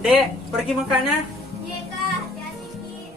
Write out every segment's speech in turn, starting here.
Dek, pergi makan ya. Iya kak, hati-hati Ki.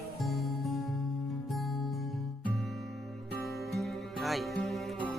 Hai,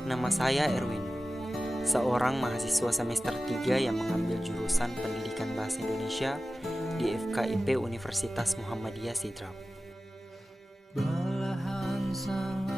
nama saya Erwin, seorang mahasiswa semester 3 yang mengambil jurusan Pendidikan Bahasa Indonesia di FKIP Universitas Muhammadiyah Sidrap.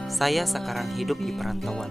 Saya sekarang hidup di perantauan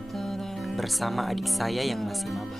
bersama adik saya yang masih maba.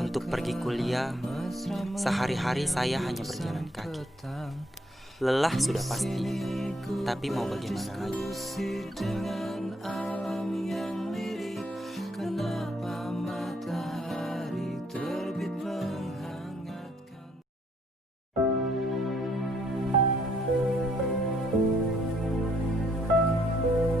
Untuk pergi kuliah, sehari-hari saya hanya berjalan kaki. Lelah sudah pasti, tapi mau bagaimana lagi?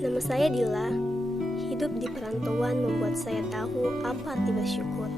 Nama saya Dila. Hidup di perantauan membuat saya tahu apa arti bersyukur.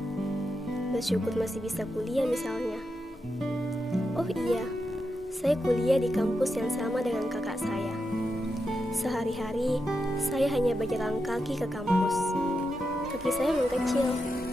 Bersyukur masih bisa kuliah misalnya. Oh iya, saya kuliah di kampus yang sama dengan kakak saya. Sehari-hari, saya hanya berjalan kaki ke kampus. Kaki saya mengkecil,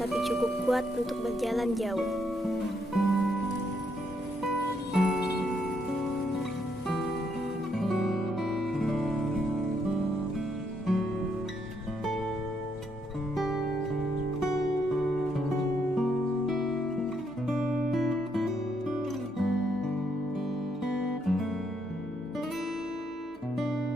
tapi cukup kuat untuk berjalan jauh.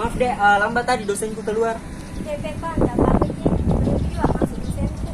Maaf dek, lambat tadi dosenku keluar. Bebek pak, nggak apa-apa Ki. Begitu juga masuk dosenku.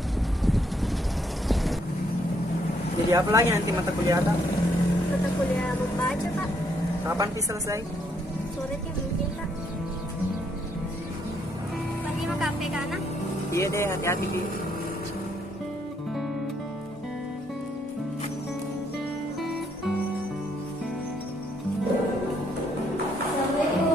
Jadi apa lagi nanti mata kuliah ada? Mata kuliah membaca pak. Kapan bisa selesai? Sore Ki mungkin pak. Pergi mau kafe kanan. Iya deh, hati-hati Ki.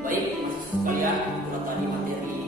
Baik, mahasiswa sekalian, itulah tadi materi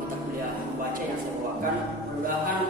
mata kuliah membaca yang saya bawakan. Mudah-mudahan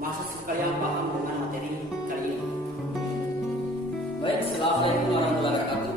mahasiswa sekalian paham dengan materi kali ini. Baik, assalamualaikum warahmatullahi wabarakatuh.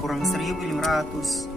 kurang 1.500.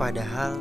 Padahal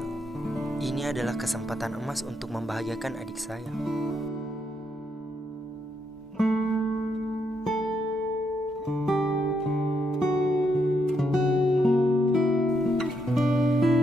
ini adalah kesempatan emas untuk membahagiakan adik saya.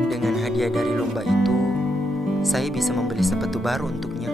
Dengan hadiah dari lomba itu, saya bisa membeli sepatu baru untuknya.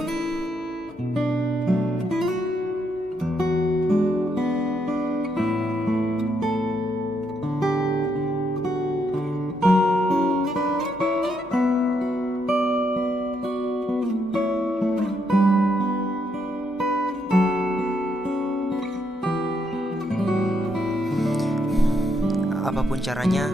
Apapun caranya,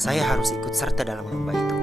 saya harus ikut serta dalam lomba itu.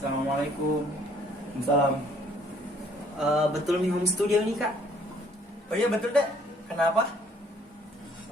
Assalamualaikum. Salam. Betul nih home studio nih kak? Oh iya betul dek. Kenapa?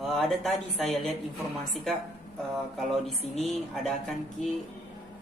Ada tadi saya lihat informasi kak, kalau di sini adakan ki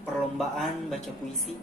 perlombaan baca puisi.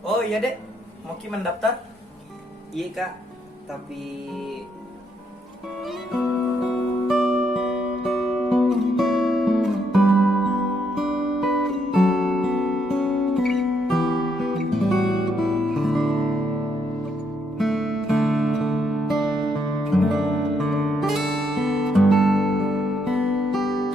Oh iya dek. Mau ki mendaftar? Iya kak, tapi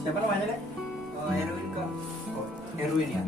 Siapa namanya dek? Erwin kak. Oh, Erwin ya.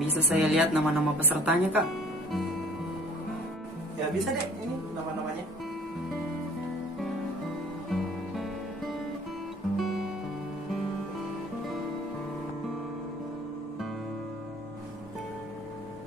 Bisa saya lihat nama-nama pesertanya kak? Ya bisa dek. Ini nama-namanya.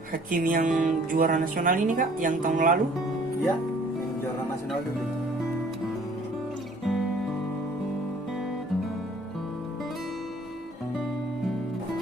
Hakim yang juara nasional ini kak, yang tahun lalu? Iya. Yang juara nasional dulu.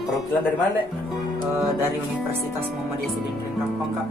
Perwakilan dari mana dek? Dari Universitas Muhammadiyah Sidin Rampang kak.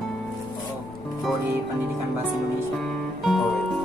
Prodi Pendidikan Bahasa Indonesia. Oh iya.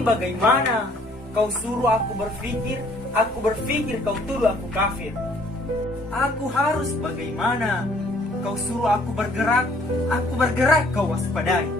Bagaimana? Kau suruh aku berpikir kau tuduh aku kafir. Aku harus bagaimana? Kau suruh aku bergerak kau waspadai.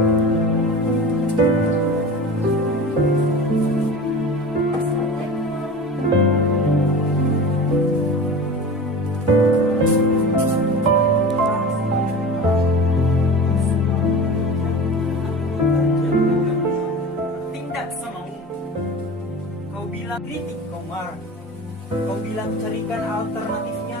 aku carikan alternatifnya.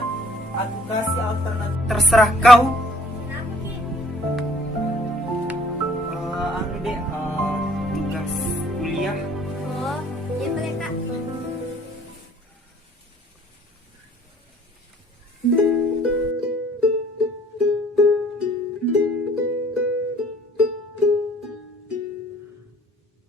Aku kasih alternatif. Terserah kau. Anu deh, tugas kuliah. Oh, ya boleh kak.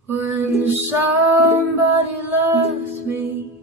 When somebody loved me,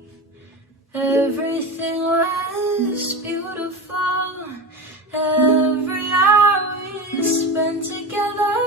everything was beautiful. Every hour we spent together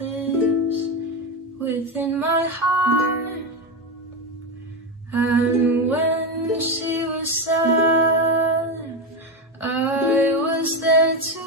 lives within my heart. And when she was sad, I was there to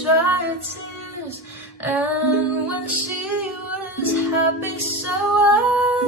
dry her tears. And when she was happy, so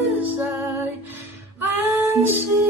was I. When she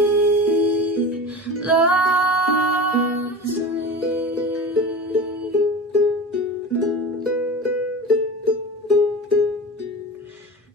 loves me,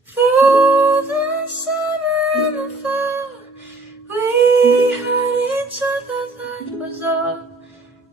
through the summer and the fall, we had each other, that was all.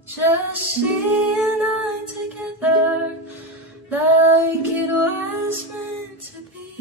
Just she and I together, like it was meant to be.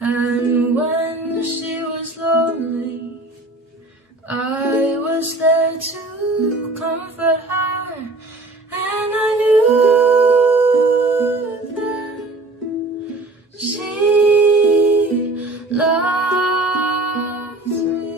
And when she was lonely, I was there to comfort her. And I knew that she loves me.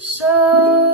So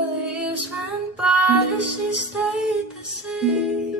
the years went by, she stayed the same,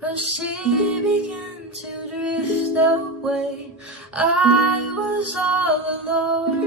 but she began to drift away. I was all alone,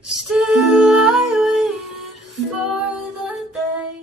still I waited for the day.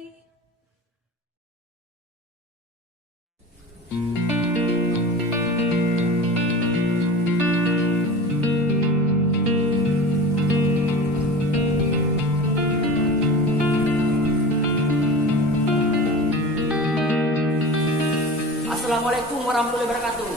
Assalamualaikum warahmatullahi wabarakatuh.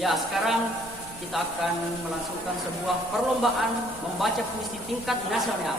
Ya, sekarang kita akan melangsungkan sebuah perlombaan membaca puisi tingkat nasional.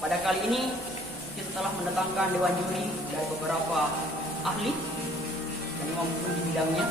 Pada kali ini kita telah mendatangkan dewan juri dari beberapa ahli yang mampu di bidangnya.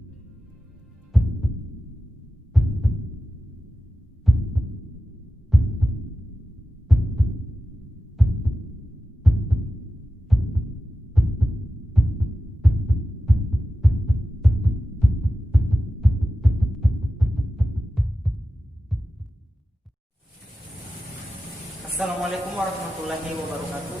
Assalamualaikum warahmatullahi wabarakatuh.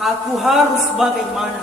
Aku harus bagaimana?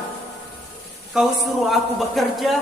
Kau suruh aku bekerja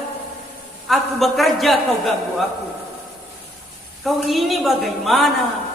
kau ganggu aku. Kau ini bagaimana?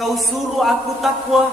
Kau suruh aku takwa,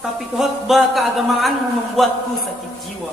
tapi khotbah keagamaanmu membuatku sakit jiwa.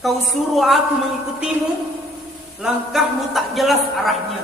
Kau suruh aku mengikutimu, langkahmu tak jelas arahnya.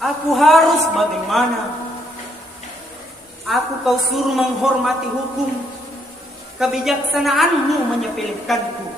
Aku harus bagaimana? Aku kau suruh menghormati hukum, kebijaksanaanmu menyepelekanku.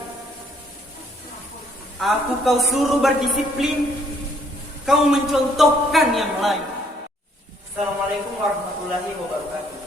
Aku kau suruh berdisiplin, kau mencontohkan yang lain. Assalamualaikum warahmatullahi wabarakatuh.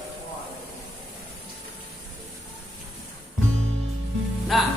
Nah,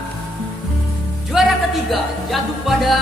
juara ketiga jatuh pada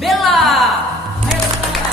Bella. Ayo semuanya.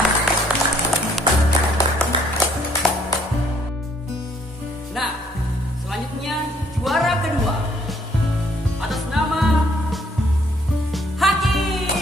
Nah, selanjutnya juara kedua atas nama Hakim.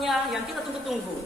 saatnya yang kita tunggu-tunggu.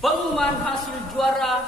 Pengumuman hasil juara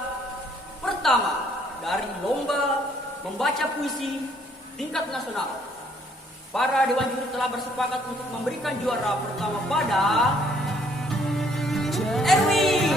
pertama dari lomba membaca puisi tingkat nasional. Para dewan juri telah bersepakat untuk memberikan juara pertama pada Erwin.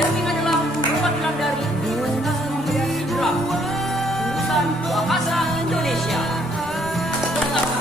Erwin adalah perwakilan dari Universitas Muhammadiyah Sidrap, jurusan Bahasa Indonesia. Pertama.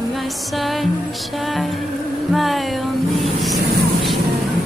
My sunshine, my only sunshine.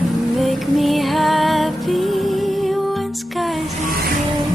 You make me happy when skies are gray.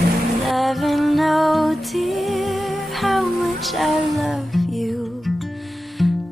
You'll never know, dear, how much I love you.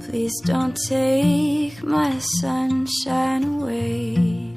Please don't take my sunshine away.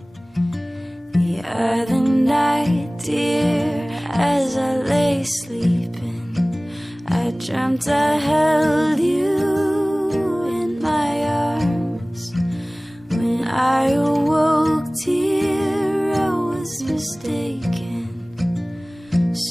The other night, dear, as I lay sleeping, I dreamt I held you in my arms. When I awoke, dear, I was mistaken.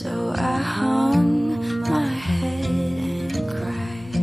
So I hung my head and cried.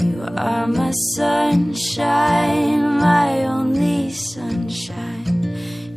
You are my sunshine, my only sunshine.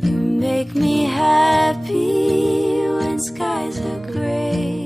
You make me happy when skies are gray.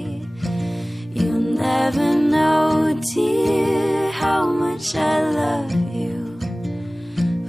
Never know, dear, how much I love you.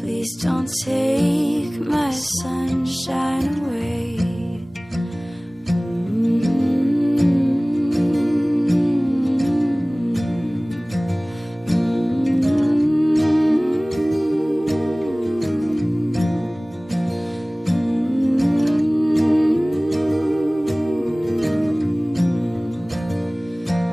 Please don't take my sunshine away.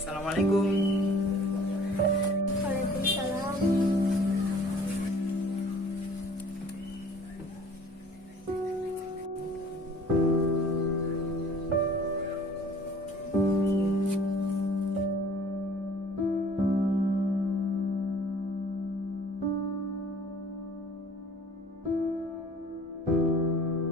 Assalamualaikum. Waalaikumsalam.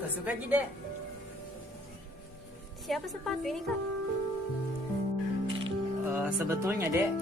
Tak suka Dek? Siapa sepatu ini, Kak? Sebetulnya Dek,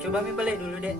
coba mi balik dulu dek.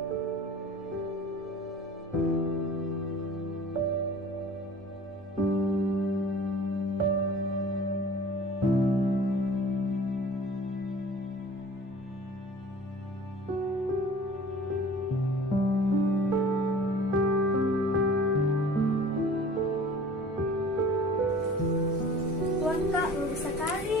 Wah kak, bagus sekali.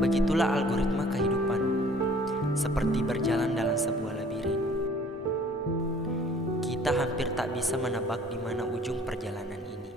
Begitulah algoritma kehidupan, seperti berjalan dalam sebuah labirin. Kita hampir tak bisa menebak di mana ujung perjalanan ini.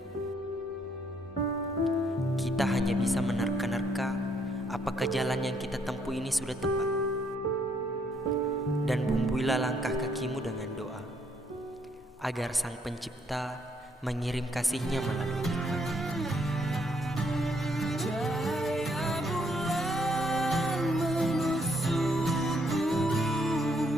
Kita hanya bisa menerka-nerka apakah jalan yang kita tempuh ini sudah tepat. Dan bumbuilah langkah kakimu dengan doa, agar Sang Pencipta mengirim kasih-Nya melalui hikmat.